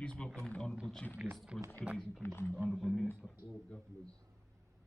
Please welcome the Honorable Chief Guest for today's occasion, the Honorable Minister. All governments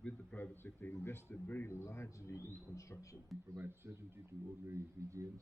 with the private sector invested very largely in construction. We provide certainty to ordinary Fijians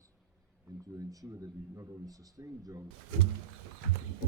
and to ensure that we not only sustain jobs.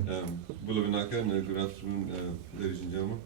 Good afternoon, ladies and gentlemen.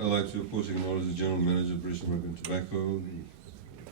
I'd like to, of course, acknowledge the General Manager of British American Tobacco, the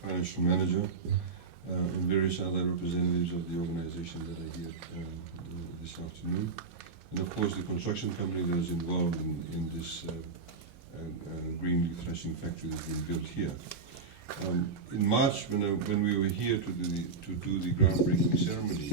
Financial Manager, and various other representatives of the organization that are here this afternoon. And of course the construction company that is involved in this green leaf threshing factory that's being built here. In March, when we were here to do the groundbreaking ceremony,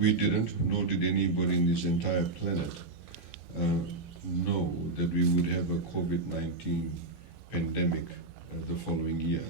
we didn't, nor did anybody in this entire planet, know that we would have a COVID-19 pandemic the following year,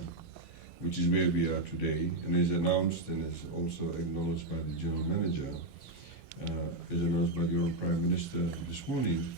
which is where we are today, and is announced and is also acknowledged by the General Manager, is announced by the Honourable Prime Minister this morning,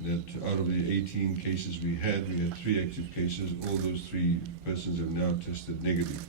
that out of the 18 cases we had 3 active cases. All those 3 persons have now tested negative.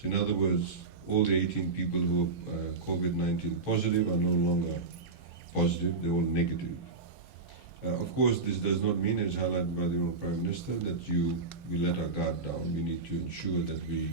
So in other words, all the 18 people who are COVID-19 positive are no longer positive, they're all negative. Of course, this does not mean, as highlighted by the Honourable Prime Minister, that we let our guard down. We need to ensure that we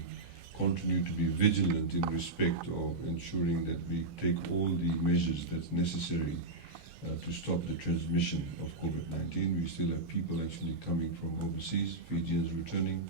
continue to be vigilant in respect of ensuring that we take all the measures that's necessary to stop the transmission of COVID-19. We still have people actually coming from overseas, Fijians returning,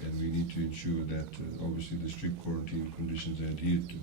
and we need to ensure that obviously the strict quarantine conditions are adhered to.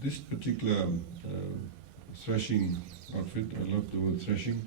This particular threshing outfit, I love the word threshing,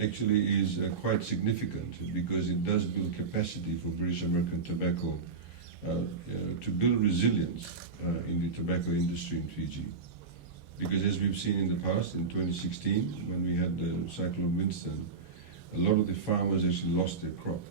actually is quite significant because it does build capacity for British American Tobacco to build resilience in the tobacco industry in Fiji. Because as we've seen in the past, in 2016, when we had the Cyclone Winston, a lot of the farmers actually lost their crop.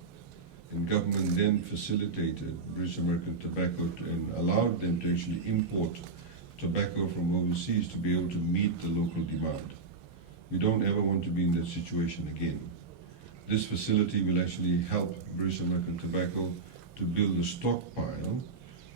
And government then facilitated British American Tobacco and allowed them to actually import tobacco from overseas to be able to meet the local demand. We don't ever want to be in that situation again. This facility will actually help British American Tobacco to build a stockpile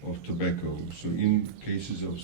of tobacco. So in cases of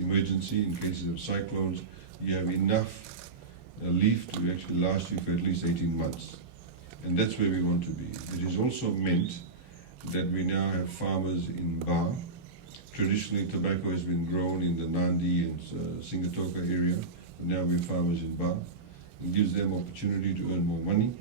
emergency, in cases of cyclones, you have enough leaf to actually last you for at least 18 months. And that's where we want to be. It has also meant that we now have farmers in Ba. Traditionally, tobacco has been grown in the Nadi and Singatoka area, but now we have farmers in Ba. It gives them opportunity to earn more money.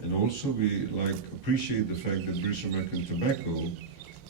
And also we appreciate the fact that British American Tobacco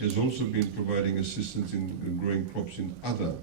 has also been providing assistance in growing crops in other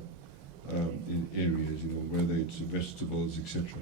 in areas, whether it's vegetables, etc.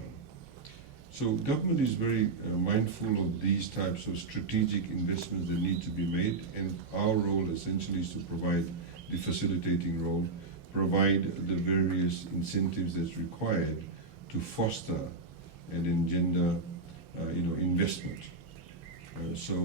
So government is very mindful of these types of strategic investments that need to be made, and our role essentially is to provide the facilitating role, provide the various incentives that's required to foster and engender investment. So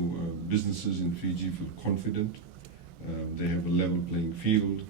businesses in Fiji feel confident, they have a level playing field,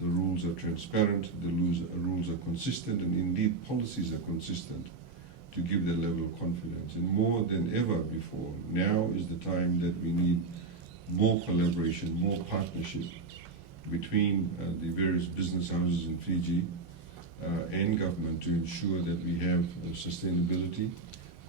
the rules are transparent, the rules are consistent, and indeed policies are consistent to give that level of confidence. And more than ever before, now is the time that we need more collaboration, more partnership between the various business houses in Fiji and government to ensure that we have sustainability,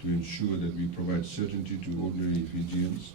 to ensure that we provide certainty to ordinary Fijians,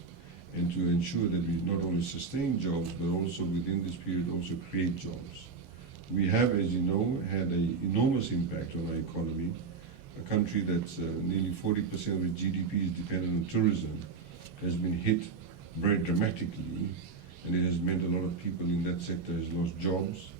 and to ensure that we not only sustain jobs, but also within this period also create jobs. We have, as you know, had an enormous impact on our economy. A country that's nearly 40% of its GDP is dependent on tourism has been hit very dramatically, and it has meant a lot of people in that sector has lost jobs.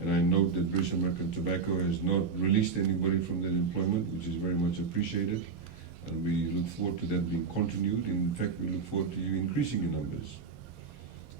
And I note that British American Tobacco has not released anybody from that employment, which is very much appreciated. And we look forward to that being continued. In fact, we look forward to you increasing in numbers.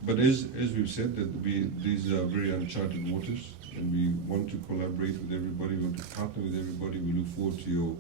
But as we've said, that these are very uncharted waters, and we want to collaborate with everybody, we want to partner with everybody. We look forward to your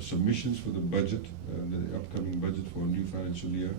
submissions for the budget, the upcoming budget for a new financial year.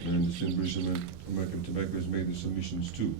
And I understand British American Tobacco has made the submissions too.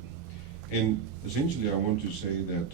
And essentially I want to say that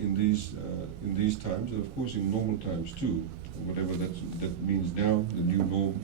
in these times, and of course in normal times too, whatever that means now, the new norm,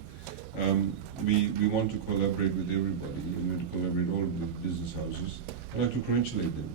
we want to collaborate with everybody. We want to collaborate all of the business houses. I'd like to congratulate them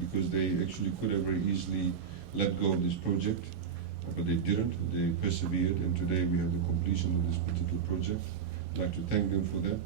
because they actually could have very easily let go of this project, but they didn't. They persevered, and today we have the completion of this particular project. I'd like to thank them for that.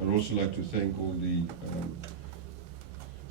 I'd also like to thank all the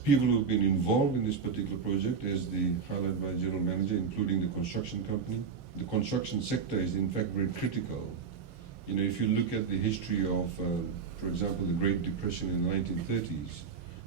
people who have been involved in this particular project, as the highlighted by the General Manager, including the construction company. The construction sector is in fact very critical. You know, if you look at the history of, for example, the Great Depression in the 1930s,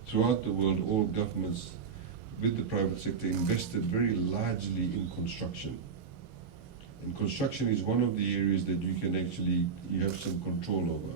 throughout the world, all governments with the private sector invested very largely in construction. And construction is one of the areas that you can actually, you have some control over.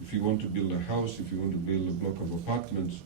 If you want to build a house, if you want to build a block of apartments,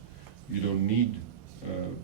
you don't need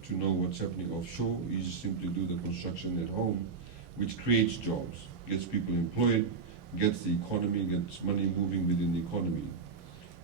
to know what's happening offshore. You just simply do the construction at home, which creates jobs, gets people employed, gets the economy, gets money moving within the economy.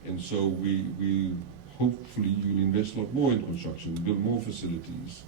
And so we hopefully you'll invest a lot more in construction, build more facilities,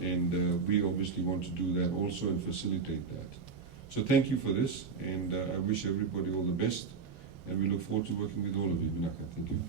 and we obviously want to do that also and facilitate that. So thank you for this, and I wish everybody all the best, and we look forward to working with all of you. Vinaka, thank you.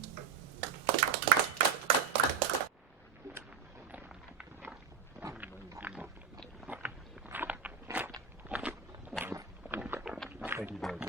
Thank you, guys.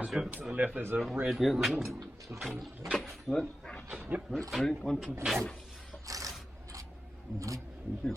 Just look to the left, there's a red. Yeah, right. Yep, right, ready? 1, 2, 3, 4. Thank you.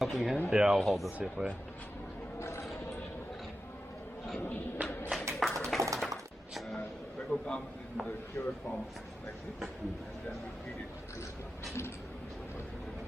Helping hand? Yeah, I'll hold this here for you. Petrol comes in the cured form like this, and then we feed it.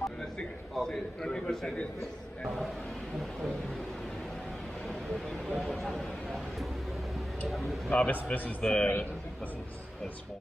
Domestic, okay, 20% is this. This is the small.